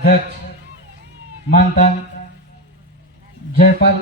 अध्यक्ष मानतान जयपाल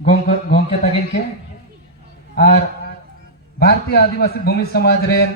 गोंके तकिन के और भारतीय आदिवासी भूमि समाज रेन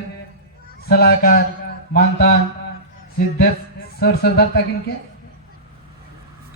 सलाहकार मानतान सिद्धेश्वर सरदार तकिन के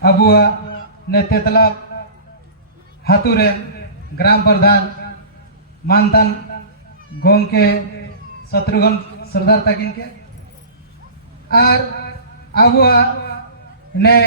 अबुआ ने तेतला हाथुरेन ग्राम प्रधान मानतान गोंके शत्रुघ्न सरदार तकिन के और अबुआ ने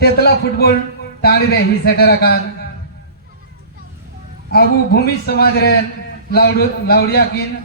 तेतला फुटबॉल टाड़ी रे ही सेटर कान अबु भूमि समाज रे लाउडिया किन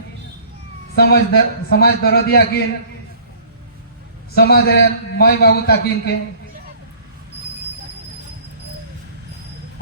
समाज दरदिया किन समाज रे माई बाबू ताकिन के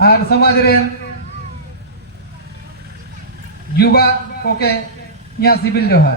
और समाज रे युवा कोके यहाँ सिविल जो है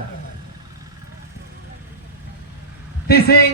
तीसरी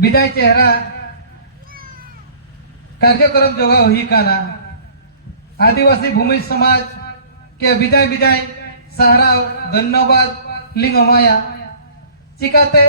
विजय चेहरा कार्यक्रम जो हुई काना आदिवासी भूमि समाज के विजय विजय सहारा धन्यवाद लिंगमाया चिकाते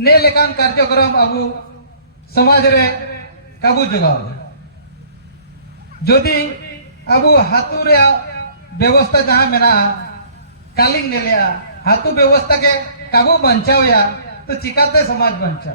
ने लेकान कार्यक्रम अबु समाज रे काबू जगाव जदि अबु हाथू रे व्यवस्था जहाँ मेना कालिंग ने लिया हाथू व्यवस्था के काबू बंचावया तो चिकाते समाज बंचा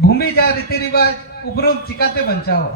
भूमि जा रीति रिवाज उपरूम चिकाते बंचाओ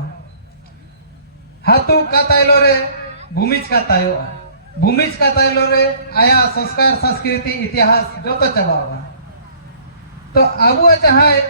हाथू का ताइलो रे भूमिज का तायो भूमिज का ताइलो रे आया संस्कार संस्कृति इतिहास जो तो चबावा तो अब चाहे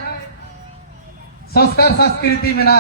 संस्कार संस्कृति में ना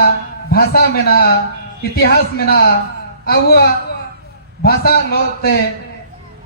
भाषा में ना इतिहास में ना अब भाषा लोते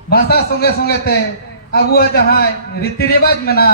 भाषा संगे संगे ते अब जहाँ रीति रिवाज में ना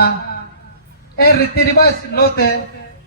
ए रीति रिवाज लोते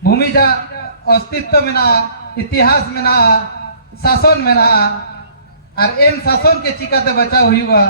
भूमि जा अस्तित्व में ना इतिहास में ना शासन में ना और इन शासन के चिकाते बचा हुआ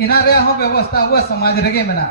इना रे हो व्यवस्था हुआ समाज रेगे में ना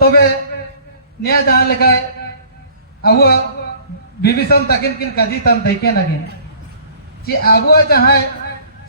तो वे नया जहाँ लेका अब विभीषण तकिन किन काजी तन देखे नगिन कि अब जहाँ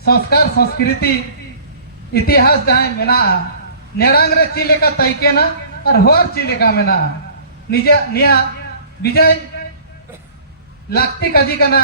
संस्कार संस्कृति इतिहास जहाँ मेना नेड़ांग रे चिले का तैके ना और होर चिले का मेना निजा निया विजय लागती काजी कना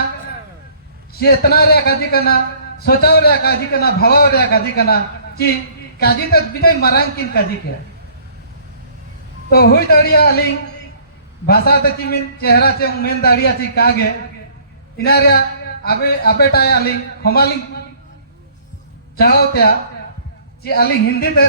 चेतना रे काजी कना सोचाव रे काजी कना भावाव रे काजी कना ची काजी तक विजय मरांग किन काजी के तो हुई दाड़िया अलिंग भाषा ते चिमिन चेहरा चे मेन दाड़िया ची कागे इना रे अबे अबेटाय अलिंग हमालिंग चाहो त्या ची अलिंग हिंदी ते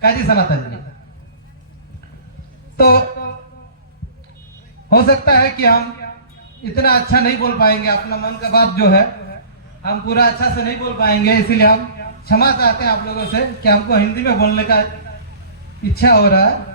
काजी सनाता जी तो हो सकता है कि हम इतना अच्छा नहीं बोल पाएंगे अपना मन का बात जो है हम पूरा अच्छा से नहीं बोल पाएंगे इसीलिए हम क्षमा चाहते हैं आप लोगों से कि हमको हिंदी में बोलने का इच्छा हो रहा है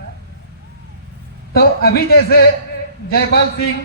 तो अभी जैसे जयपाल सिंह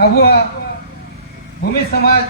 अबुआ भूमि समाज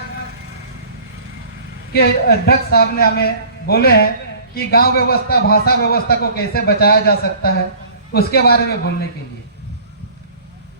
के अध्यक्ष साहब ने हमें बोले हैं कि गांव व्यवस्था भाषा व्यवस्था को कैसे बचाया जा सकता है उसके बारे में बोलने के लिए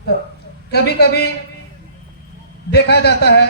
तो कभी कभी देखा जाता है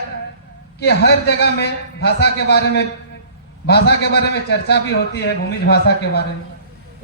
कि हर जगह में भाषा के बारे में चर्चा भी होती है भूमिज भाषा के बारे में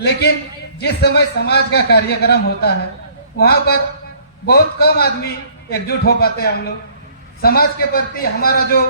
लेकिन जिस समय समाज का कार्यक्रम होता है वहाँ पर बहुत कम आदमी एकजुट हो पाते हैं हम लोग समाज के प्रति हमारा जो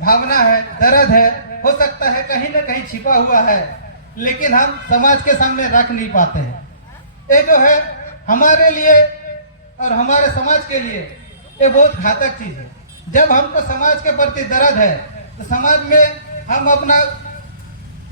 भावना है दर्द है हो सकता है कहीं ना कहीं छिपा हुआ है लेकिन हम समाज के सामने रख नहीं पाते हैं ये जो है हमारे लिए और हमारे समाज के लिए ये बहुत घातक चीज है जब हमको समाज के प्रति दर्द है तो समाज में हम अपना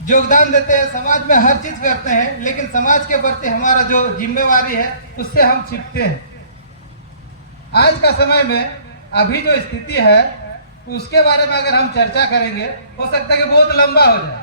योगदान देते हैं समाज में हर चीज करते हैं लेकिन समाज के प्रति हमारा जो जिम्मेवारी है उससे हम छिपते हैं आज का समय में अभी जो स्थिति है उसके बारे में अगर हम चर्चा करेंगे हो सकता है कि बहुत लंबा हो जाए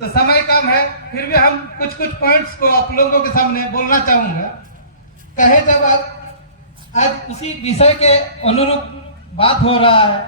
तो समय कम है फिर भी हम कुछ पॉइंट्स को आप लोगों के सामने बोलना चाहूंगा कहे जब आज उसी विषय के अनुरूप बात हो रहा है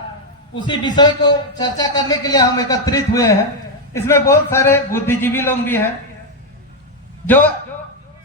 उसी विषय को चर्चा करने के लिए हम एकत्रित हुए हैं इसमें बहुत सारे बुद्धिजीवी लोग भी हैं जो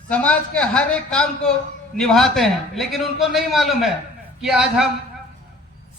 समाज के हर एक काम को निभाते हैं लेकिन उनको नहीं मालूम है कि आज हम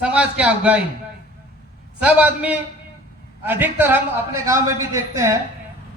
समाज के अवगाई हैं सब आदमी अधिकतर हम अपने गांव में भी देखते हैं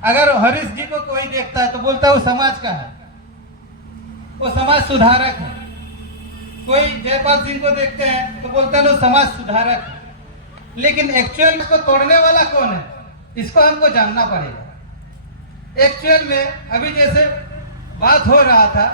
अगर हरीश जी को कोई देखता है तो बोलता है वो समाज का है वो समाज सुधारक है। कोई जयपाल सिंह को देखते हैं तो बोलते हैं लोग समाज सुधारक है, लेकिन एक्चुअल इसको तोड़ने वाला कौन है, इसको हमको जानना पड़ेगा। एक्चुअल में अभी जैसे बात हो रहा था,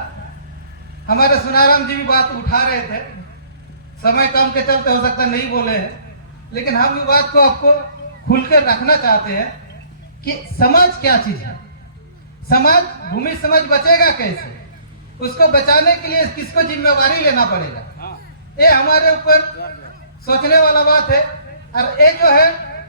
हमारे सुनाराम जी भी बात उठा रहे थे, समय कम के चलते हो सकता नहीं बोले हैं, लेकिन हम इस बात को आपको खुल कर रखना चाहते हैं कि समाज क्या चीज है, समाज भूमि समाज बचेगा कैसे, उसको बचाने के लिए किसको जिम्मेवारी लेना पड़ेगा, ये हमारे ऊपर सोचने वाला बात है। और ये जो है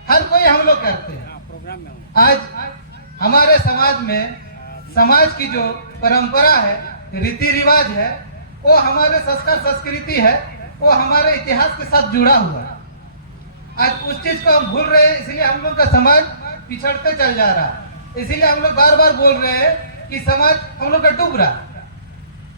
हर कोई हम लोग करते हैं। आज हमारे समाज में समाज की जो परंपरा है, रीति रिवाज है, वो हमारे संस्कार संस्कृति है, वो हमारे इतिहास के साथ जुड़ा हुआ है। आज उस चीज को हम भूल रहे हैं, इसलिए हम लोग का समाज पिछड़ते चल जा रहा है। इसीलिए हम लोग बार बार बोल रहे हैं कि समाज हम लोग का डूब रहा है,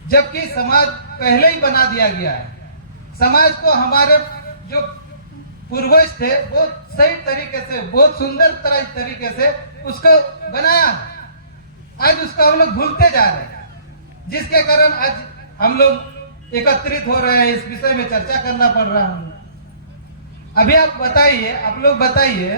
जबकि समाज पहले ही बना दिया गया है। समाज को हमारे जो पूर्वज थे बहुत सही तरीके से, बहुत सुंदर तरीके से उसको बनाया, आज उसको हम लोग भूलते जा रहे हैं, जिसके कारण आज हम लोग एकत्रित हो रहे हैं, इस विषय में चर्चा करना पड़ रहा है। अभी आप बताइए, आप लोग बताइए,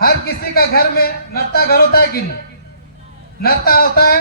हर किसी का घर में नर्ता घर होता है कि नहीं? नर्ता होता है,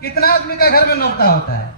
कितना आदमी का घर में नौरता होता है?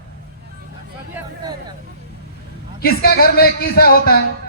किसका घर में किसा होता है?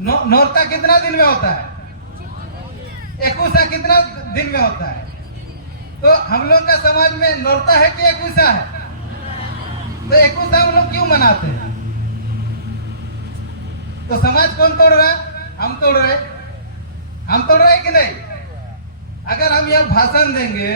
नौरता कितना दिन में होता है? एकुशा कितना दिन में होता है? तो हम लोग का समाज में नौरता है कि एकुशा है? तो एकुशा हम लोग क्यों मनाते हैं? तो समाज कौन तोड़ रहा है? हम तोड़ रहे, हम तोड़ रहे कि नहीं? अगर हम यह भाषण देंगे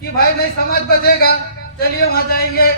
कि भाई नहीं समाज बचेगा, चलिए वहां जाएंगे,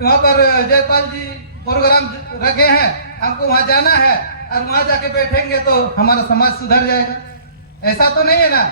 वहां पर जयपाल जी प्रोग्राम रखे हैं, हमको वहां जाना है, और वहां जाके बैठेंगे तो हमारा समाज सुधर जाएगा, ऐसा तो नहीं है ना।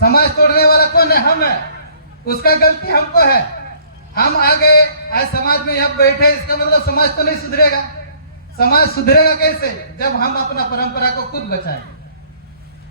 समाज तोड़ने वाला कौन है? हम है, उसका गलती हमको है। हम आ गए, आज समाज में यहाँ बैठे, इसका मतलब समाज तो नहीं सुधरेगा। समाज सुधरेगा कैसे? जब हम अपना परंपरा को खुद बचाएंगे।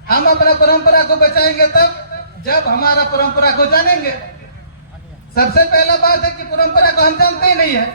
हम अपना परंपरा को बचाएंगे तब जब हमारा परंपरा को जानेंगे। सबसे पहला बात है कि परंपरा को हम जानते ही नहीं है।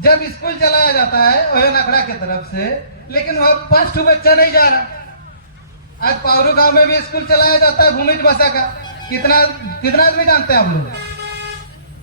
जब स्कूल चलाया जाता है ओहन अखड़ा की तरफ से, लेकिन वह 5 बच्चा नहीं जा रहा। आज पावरू गांव में भी स्कूल चलाया जाता है भूमिज भाषा का, कितना आदमी जानते हैं आप लोग?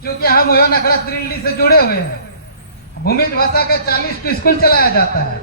क्योंकि हम ओहन अखड़ा दिल्ली से जुड़े हुए हैं। भूमिज भाषा का 40 स्कूल चलाया जाता है,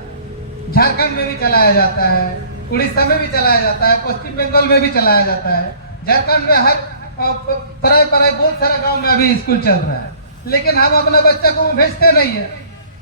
झारखंड में भी चलाया जाता है, उड़ीसा में भी चलाया जाता है, पश्चिम बंगाल में भी चलाया जाता है, झारखंड में हर पराय बहुत सारा गांव में अभी स्कूल चल रहा है। लेकिन हम अपना बच्चा को भेजते नहीं है।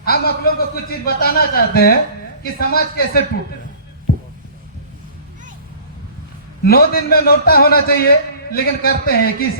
हम आप लोगों को कुछ चीज बताना चाहते हैं कि समाज कैसे टूट रहा है। 9 दिन में नौरता होना चाहिए, लेकिन करते हैं कि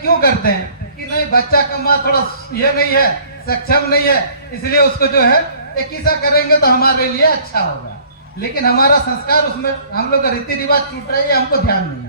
क्यों करते हैं कि नहीं, बच्चा का माँ थोड़ा ये नहीं है, सक्षम नहीं है, इसलिए उसको जो है एक ऐसा करेंगे तो हमारे लिए अच्छा होगा। लेकिन हमारा संस्कार उसमें, हम लोग का रीति रिवाज टूट रही है, हमको ध्यान नहीं है।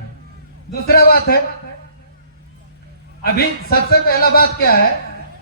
दूसरा बात है, अभी सबसे पहला बात क्या है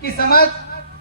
कि समाज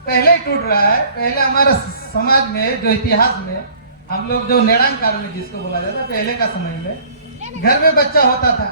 पहले ही टूट रहा है। पहले हमारा समाज में जो इतिहास में हम लोग जो नेड़ांग काल में जिसको बोला जाता है, पहले का समय में घर में बच्चा होता था,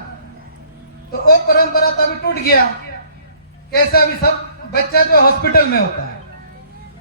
तो वो परंपरा तो अभी टूट गया। कैसे? अभी सब बच्चा जो हॉस्पिटल में होता है,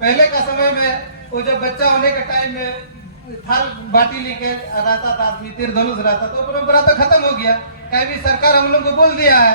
पहले का समय में वो जब बच्चा होने के टाइम में थाल बाटी लेके रहता था आदमी, तीर धनुष रहता, तो परंपरा तो खत्म हो गया। कहीं भी सरकार हम लोग को बोल दिया है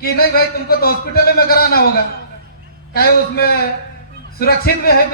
कि नहीं भाई तुमको तो हॉस्पिटल में कराना होगा, कहीं उसमें सुरक्षित भी है,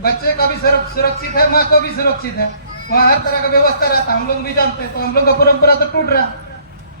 बच्चे का भी सुरक्षित है, माँ को भी सुरक्षित है, वहाँ हर तरह का व्यवस्था रहता, हम लोग भी जानते हैं। तो हम लोग का परंपरा तो टूट रहा।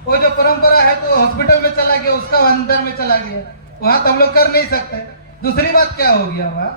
वो जो परंपरा है तो हॉस्पिटल में चला गया, उसका अंदर में चला गया, वहां तो हम लोग कर नहीं सकते। दूसरी बात क्या हो गया, वहां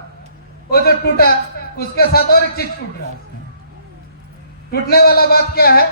वो जो टूटा उसके साथ और एक चीज टूट रहा है। टूटने वाला बात क्या है?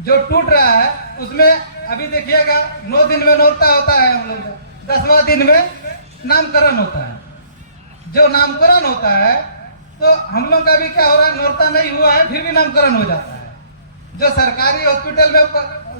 जो टूट रहा है उसमें अभी देखिएगा 9 दिन में नौरता होता है, हम लोग का 10वां दिन में नामकरण होता है। जो नामकरण होता है तो हम लोग का भी क्या हो रहा है, नौरता नहीं हुआ है फिर भी नामकरण हो जाता है। जो सरकारी हॉस्पिटल में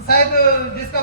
शायद जिसका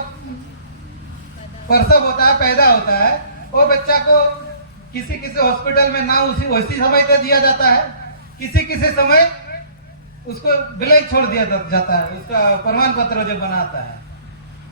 प्रसव होता है, पैदा होता है, वो बच्चा को किसी हॉस्पिटल में ना उसी समय पे दिया जाता है, किसी समय उसको ब्लैंक छोड़ दिया जाता है, उसका प्रमाण पत्र जो बनाता है।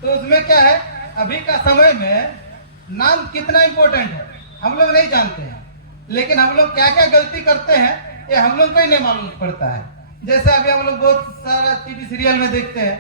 तो उसमें क्या है, अभी का समय में नाम कितना इंपॉर्टेंट है हम लोग नहीं जानते हैं, लेकिन हम लोग क्या क्या गलती करते हैं ये हम लोग को ही नहीं मालूम पड़ता है। जैसे अभी हम लोग बहुत सारा टीवी सीरियल में देखते हैं,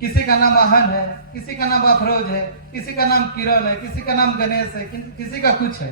किसी का नाम आहन है, किसी का नाम अफरोज है, किसी का नाम किरण है, किसी का नाम गणेश है, किसी का कुछ है।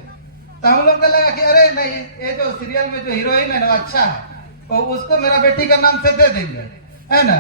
तो हम लोग को लगा कि अरे नहीं, ये जो सीरियल में जो हीरोइन है ना अच्छा है, तो उसको मेरा बेटी का नाम से दे देंगे, है ना।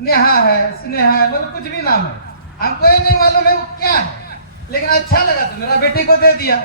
नेहा है, स्नेहा है, मतलब कुछ भी नाम है, हमको ये नहीं मालूम है वो क्या है, लेकिन अच्छा लगा तो मेरा बेटी को दे दिया।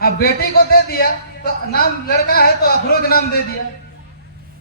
अब बेटी को दे दिया तो नाम लड़का है तो अफरोज नाम दे दिया,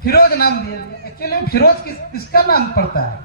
फिरोज नाम दे दिया। एक्चुअली फिरोज किसका नाम पड़ता है?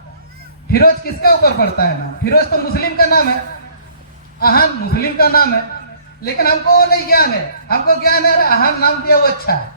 फिरोज किसका ऊपर पड़ता है नाम? फिरोज तो मुस्लिम का नाम है, आहन मुस्लिम का नाम है, लेकिन हमको वो नहीं ज्ञान है। हमको ज्ञान है आहन नाम दिया वो अच्छा है,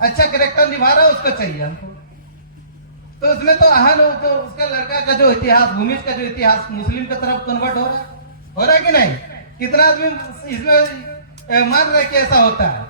अच्छा कैरेक्टर निभा रहा है उसको चाहिए हमको। तो उसमें तो आहन तो उसका लड़का का जो इतिहास, भूमिज का जो इतिहास मुस्लिम की तरफ कन्वर्ट हो रहा है कि नहीं? कितना आदमी इसमें मान रहे कि ऐसा होता है,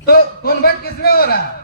तो कन्वर्ट किसमें हो रहा है?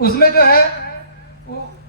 उसमें जो है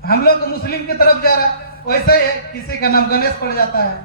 हम लोग मुस्लिम की तरफ जा रहा है। वैसे ही किसी का नाम गणेश पड़ जाता है,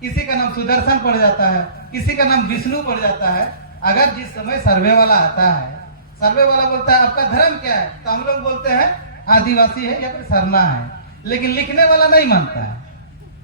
किसी का नाम सुदर्शन पड़ जाता है, किसी का नाम विष्णु पड़ जाता है। अगर जिस समय सर्वे वाला आता है, सर्वे वाला बोलता है आपका धर्म क्या है, तो हम लोग बोलते हैं आदिवासी है या फिर सरना है, लेकिन लिखने वाला नहीं मानता है।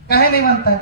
काहे नहीं मानता है?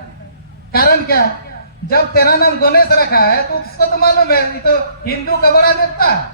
कारण क्या है? जब तेरा नाम गणेश रखा है तो उसको तो मालूम है ये तो हिंदू का बड़ा देवता है,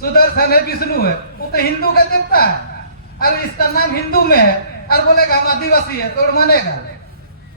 सुदर्शन है, विष्णु है, वो तो हिंदू का देवता है। अरे इसका नाम हिंदू में है और बोलेगा हम आदिवासी है तो मानेगा?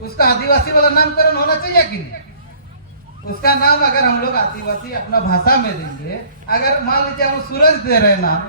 उसका आदिवासी वाला नामकरण होना चाहिए कि नहीं? उसका नाम अगर हम लोग आदिवासी अपना भाषा में देंगे, अगर मान लीजिए हम सूरज दे रहे नाम,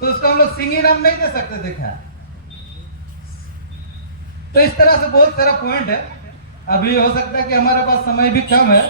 तो उसको हम लोग सिंगी नाम नहीं दे सकते। देखा, तो इस तरह से बहुत सारा पॉइंट है। अभी हो सकता है कि हमारे पास समय भी कम है,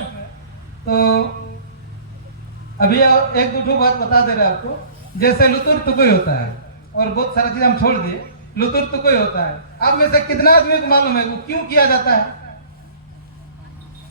तो अभी एक दो बात बता दे रहे आपको। जैसे लुतुर तुकुई होता है, और बहुत सारा चीज हम छोड़ दिए। लुतुर तुकुई होता है, आप में से कितना आदमी को मालूम है वो क्यों किया जाता है?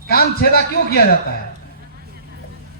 कान छेदा क्यों किया जाता है?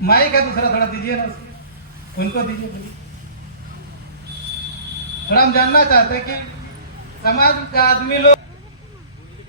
माइक है दूसरा, थोड़ा दीजिए ना उनको दीजिए। थोड़ा हम जानना चाहते हैं कि समाज का आदमी लोग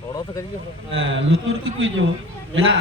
लुतुर तुकुई जो मेना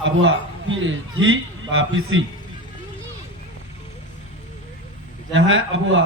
अबुआ जी बा पिसी जहां अबुआ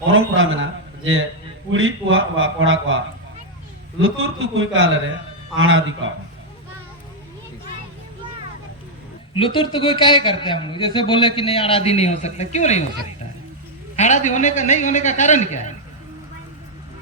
परंपरा मेना जे कुड़ी कुआ बा कोड़ा कुआ लुतुर तुकुई काल रे आना दिका। लुतुर तुकुई क्या करते हैं हम लोग? जैसे बोले कि नहीं आड़ादी नहीं हो सकता, क्यों नहीं हो सकता है? आड़ादी होने का नहीं होने का कारण क्या है?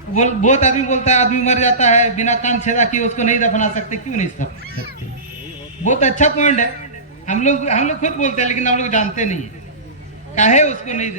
बहुत आदमी बोलता है आदमी मर जाता है बिना कान छेदा किए उसको नहीं दफना सकते, क्यों नहीं सकते? बहुत अच्छा पॉइंट है। हम लोग खुद बोलते हैं, लेकिन हम लोग जानते नहीं है काहे उसको नहीं।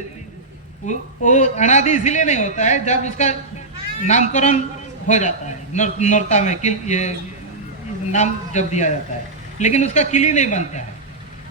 वो अनादि इसीलिए नहीं होता है जब उसका नामकरण हो जाता है, नौरता में ये नाम जब दिया जाता है, लेकिन उसका किली नहीं बनता है।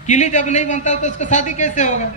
किली जब नहीं बनता तो उसका शादी कैसे होगा?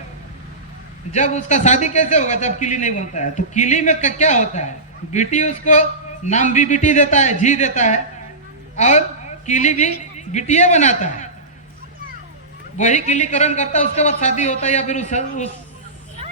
जब उसका शादी कैसे होगा जब किली नहीं बनता है? तो किली में क्या होता है? बेटी उसको नाम भी बेटी देता है, जी देता है, और किली भी बिटिया बनाता है, वही किलीकरण करता है। उसके बाद शादी होता है या फिर उस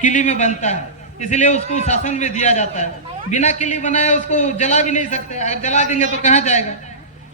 किली में बनता है, इसलिए उसको शासन में दिया जाता है। बिना किली बनाए उसको जला भी नहीं सकते, अगर जला देंगे तो कहाँ जाएगा?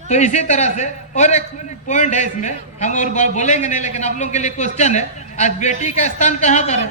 तो इसी तरह से और एक पॉइंट है इसमें, हम और बार बोलेंगे नहीं, लेकिन आप लोगों के लिए क्वेश्चन है, आज बेटी का स्थान कहाँ पर है?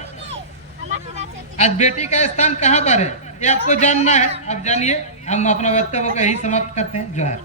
आज बेटी का स्थान कहाँ पर है ये आपको जानना है। आप जानिए। हम अपना वक्तव्य को यही समाप्त करते हैं। जोहार।